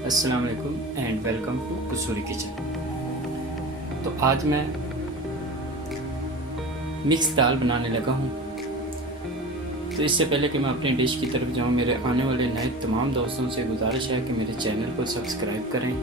अस्सलाम वालेकुम and welcome to Kasuri kitchen. तो आज मैं मिक्स दाल बनाने लगा हूँ। तो इससे पहले कि मैं अपनी डिश की तरफ जाऊँ, मेरे आने वाले नए तमाम दोस्तों से गुजारिश है कि मेरे चैनल को सब्सक्राइब करें,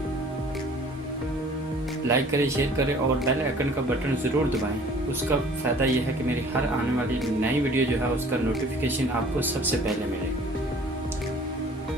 लाइक करें, शेयर करें और बेल आइकन का बटन ज़रूर दबाएं। उसका फ़ायदा यह है कि मेरी हर आने वाली नई वीडियो जो है उसका नोटिफिकेशन आपको सबसे पहले मिलेगा।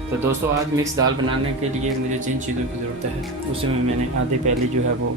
तो दोस्तों, आज मिक्स दाल बनाने के लिए मुझे जिन चीज़ों की ज़रूरत है उसमें मैंने आधी प्याली जो है वो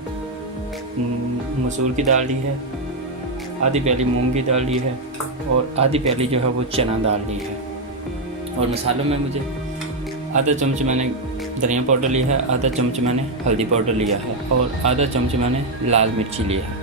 मसूर की दाल ली है, आधी प्याली मूंग की दाल ली है और आधी प्याली जो है वो चना दाल ली है। और मसालों में मुझे आधा चम्मच मैंने धनिया पाउडर लिया है, आधा चम्मच मैंने हल्दी पाउडर लिया है और आधा चम्मच मैंने लाल मिर्ची लिया है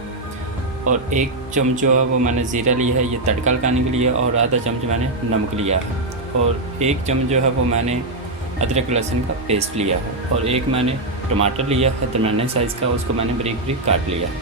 और एक चम्मच जो है वो मैंने ज़ीरा लिया है, ये तड़का लगाने के लिए, और आधा चम्मच मैंने नमक लिया है और एक चम्मच जो है वो मैंने अदरक लहसुन का पेस्ट लिया है और एक मैंने टमाटर लिया है दरमियाने साइज़ का, उसको मैंने बारीक बारीक काट लिया है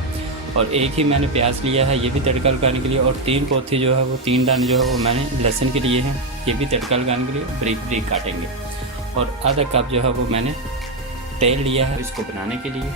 और एक ही मैंने प्याज लिया है, ये भी तड़का लगाने के लिए, और 3 पौधे जो है वो 3 दाने जो है वो मैंने लहसुन के लिए हैं, ये भी तड़का लगाने के लिए बारीक बारीक काटेंगे। और आधा कप जो है वो मैंने तेल लिया है इसको बनाने के लिए।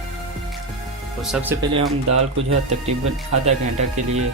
तो सबसे पहले हम दाल को जो है तकरीबन आधा घंटा के लिए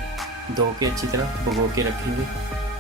धो के अच्छी तरह भिगो के रखेंगे।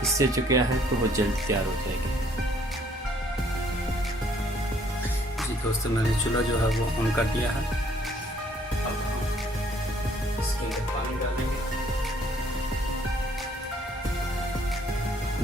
इससे जो क्या है तो वो जल्दी तैयार हो जाएगी। जी दोस्तों, मैंने चूल्हा जो है वो ऑन कर दिया है। अब हम इसके अंदर पानी डालेंगे।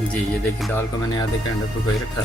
जी ये देखिए, दाल को मैंने आधे घंटे भिगोए रखा।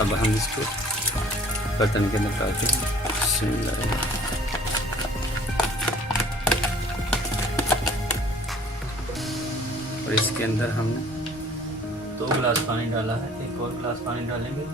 अब हम इसको बर्तन के अंदर डालते हैं। और इसके अंदर हमने 2 गिलास पानी डाला है, एक और गिलास पानी डालेंगे।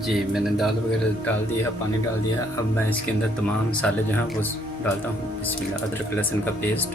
जी मैंने दाल वगैरह डाल दिया है, पानी डाल दिया है। अब मैं इसके अंदर तमाम मसाले जो हैं वो डालता हूँ। बिस्मिल्लाह, अदरक लहसुन का पेस्ट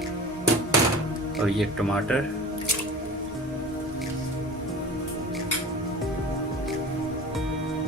और ये टमाटर,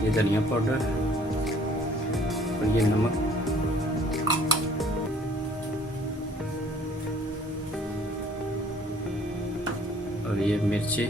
ये धनिया पाउडर और ये नमक, और ये मिर्ची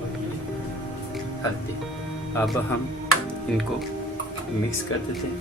और ये हल्दी। अब हम इनको मिक्स कर देते हैं।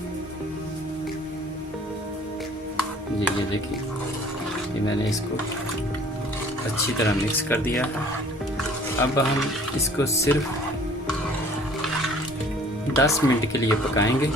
ये देखिए, ये मैंने इसको अच्छी तरह मिक्स कर दिया। अब हम इसको सिर्फ 10 मिनट के लिए पकाएंगे।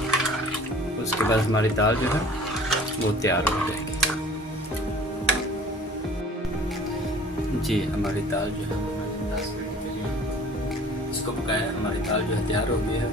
उसके बाद हमारी दाल जो है वो तैयार हो जाएगी। जी हमारी दाल जो है मैंने 10 मिनट के लिए इसको पकाया, हमारी दाल जो है तैयार हो गई है।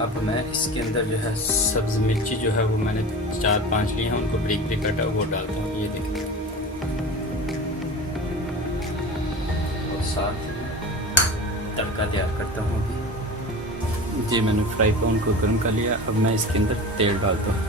अब मैं इसके अंदर जो है सब्ज़ मिर्ची जो है वो मैंने 4-5 लिए हैं, उनको बारीक बारीक काटा वो डालता हूँ। ये देखिए, और साथ तड़का तैयार करता हूँ। जी मैंने फ्राई पैन को गर्म कर लिया। अब मैं इसके अंदर तेल डालता हूँ।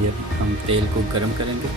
ये हम तेल को गर्म करेंगे।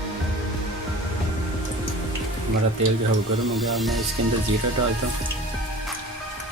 हमारा तेल जो है वो गर्म हो गया। मैं इसके अंदर जीरा डालता हूँ।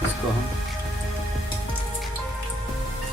इसको हम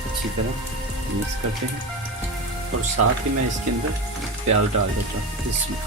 अच्छी तरह मिक्स करते हैं और साथ ही मैं इसके अंदर प्याज डाल देता हूँ। इसमें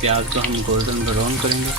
प्याज को हम गोल्डन ब्राउन करेंगे।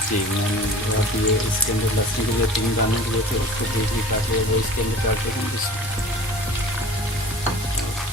जी मैंने जो ये इसके अंदर लहसुन के लिए 3 दाने के लिए थे, उसको बीच में काट लिया, वो इसके अंदर काट देंगे।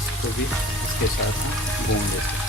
इसको भी इसके साथ हम भून देते हैं।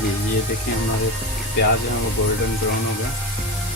जी ये देखें, हमारे प्याज जो है वो गोल्डन ब्राउन हो गया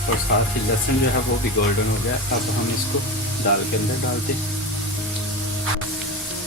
और साथ ही लहसुन जो है वो भी गोल्डन हो गया। अब हम इसको दाल के अंदर डालते हैं।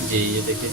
जी ये देखें,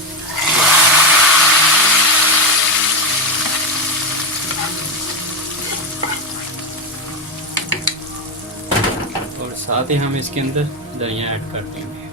और साथ ही हम इसके अंदर धनिया ऐड कर देंगे।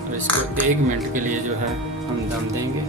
और इसको 1 मिनट के लिए जो है हम दम देंगे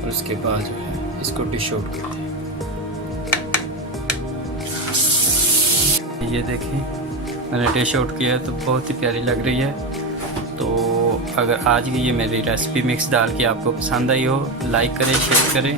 और उसके बाद जो है इसको डिश आउट कर देंगे। ये देखिए, मैंने डिश आउट किया है तो बहुत ही प्यारी लग रही है। तो अगर आज की ये मेरी रेसिपी मिक्स दाल की आपको पसंद आई हो, लाइक करें, शेयर करें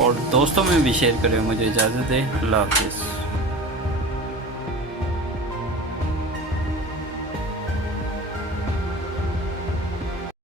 और दोस्तों में भी शेयर करें। मुझे इजाज़त दें। अल्लाह हाफिज़।